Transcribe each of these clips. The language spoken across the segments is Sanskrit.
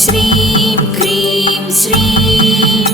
श्रीं क्रीं श्रीं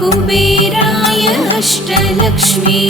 कुबेराय अष्टलक्ष्मी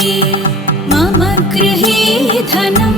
मम गृहे धनं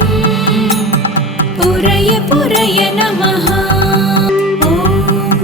पुरय पुरय नमः। ॐ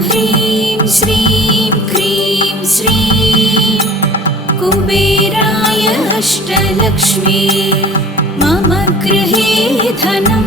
ह्रीं श्रीं क्रीं श्रीं कुबेराय अष्टलक्ष्मी मम गृहे धनं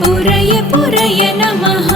पुरय पुरय नमः।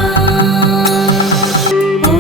ॐ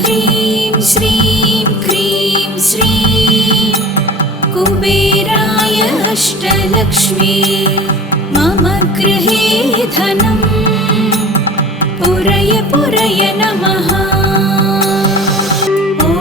ह्रीं श्रीं क्रीं श्रीं कुबेराय अष्टलक्ष्मी मम गृहे धनं पुरय पुरय नमः। ॐ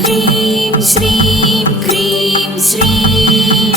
ह्रीं श्रीं क्रीं श्रीं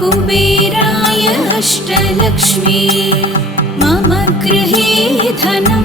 कुबेराय अष्टलक्ष्मी मम गृहे धनं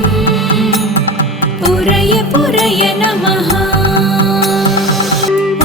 पुरय पुरय नमः।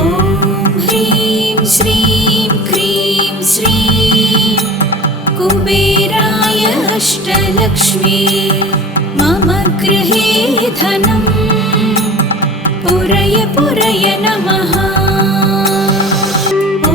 ॐ ह्रीं श्रीं क्रीं श्रीं कुबेराय अष्टलक्ष्मी मम गृहे धनं पुरय पुरय नमः। ॐ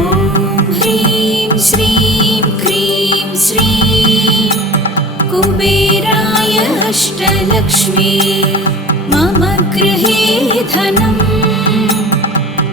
ह्रीं श्रीं क्रीं श्रीं कुबेराय अष्टलक्ष्मी मम गृहे धनं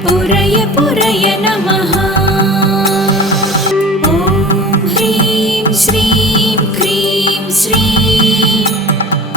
पुरय पुरय नमः। ॐ ह्रीं श्रीं क्रीं श्रीं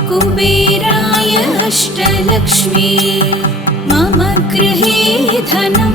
कुबेराय अष्टलक्ष्मी मम गृहे धनं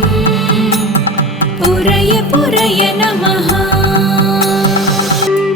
पुरय पुरय नमः।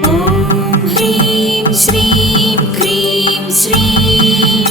ॐ ह्रीं श्रीं क्रीं श्रीं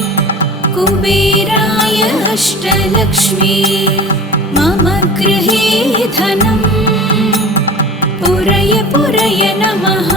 कुबेराय अष्टलक्ष्मी मम गृहे धनं पुरय पुरय नमः।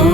ॐ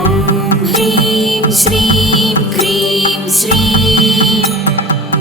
ह्रीं श्रीं क्रीं श्रीं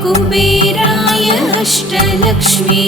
कुबेराय अष्टलक्ष्मी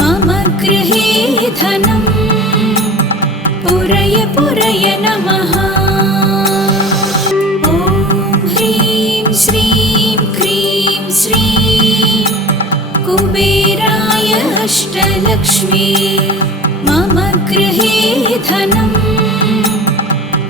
मम गृहे धनं पुरय पुरय नमः। ॐ ह्रीं श्रीं क्रीं श्रीं कुबेराय अष्टलक्ष्मी मम गृहे धनं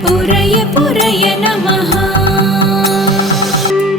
पुरय पुरय नमः।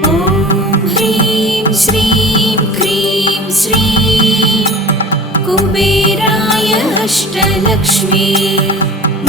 ॐ ह्रीं श्रीं क्रीं श्रीं कुबेराय अष्टलक्ष्मी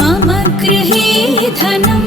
मम गृहे धनं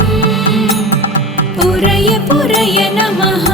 पुरय पुरय नमः।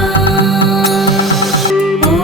ॐ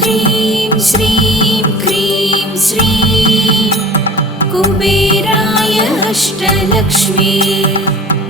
ह्रीं श्रीं क्रीं श्रीं कुबेराय अष्टलक्ष्मी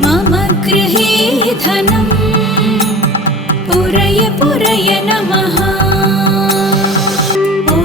मम गृहे धनं पुरय पुरय नमः। ॐ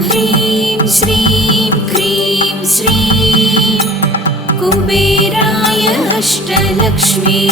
ह्रीं श्रीं क्रीं श्रीं कुबेराय अष्टलक्ष्मी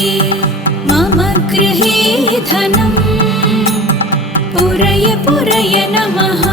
मम गृहे धनं पुरय पुरय नमः।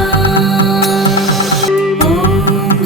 ॐ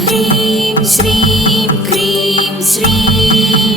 ह्रीं श्रीं क्रीं श्रीं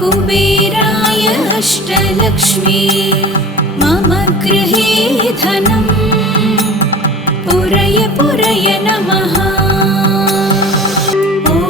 कुबेराय अष्टलक्ष्मी मम गृहे धनं पुरय पुरय नमः। ॐ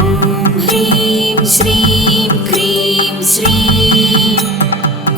ह्रीं श्रीं क्रीं श्रीं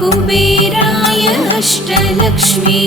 कुबेराय अष्टलक्ष्मी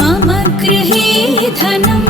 मम गृहे धनं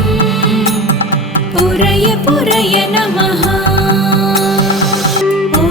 पुरय पुरय नमः। ॐ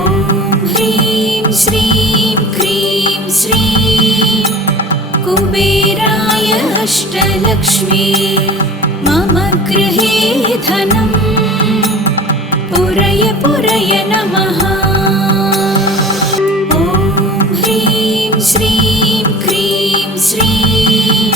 ह्रीं श्रीं क्रीं श्रीं कुबेराय अष्टलक्ष्मी मम गृहे धनं पुरय पुरय नमः। ॐ ह्रीं श्रीं क्रीं श्रीं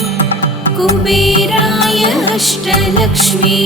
कुबेराय अष्टलक्ष्मी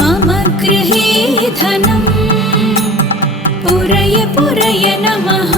मम गृहे धनं पुरय पुरय नमः।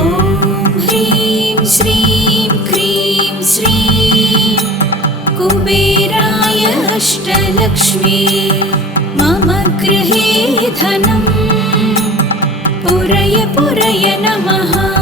ॐ ह्रीं श्रीं क्रीं श्रीं कुबेराय अष्टलक्ष्मी मम गृहे धनं पुरय पुरय नमः।